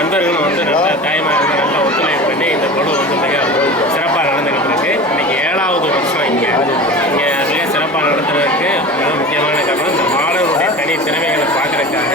நண்பர்களும் வந்து நல்ல தாய்மார்கள் நல்லா ஒத்துழைப்பு பண்ணி இந்த குழு வந்து மிக சிறப்பாக நடந்துக்கிட்டு இருக்கு. இன்னைக்கு 7வது வருஷம் இங்கே மிக சிறப்பாக நடத்துறதுக்கு மிக முக்கியமான காரணம் இந்த மாணவருடைய தனி திறமைகளை பார்க்கறதுக்காக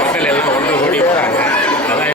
மக்கள் எல்லாம் ஒன்று கூடி போகிறாங்க.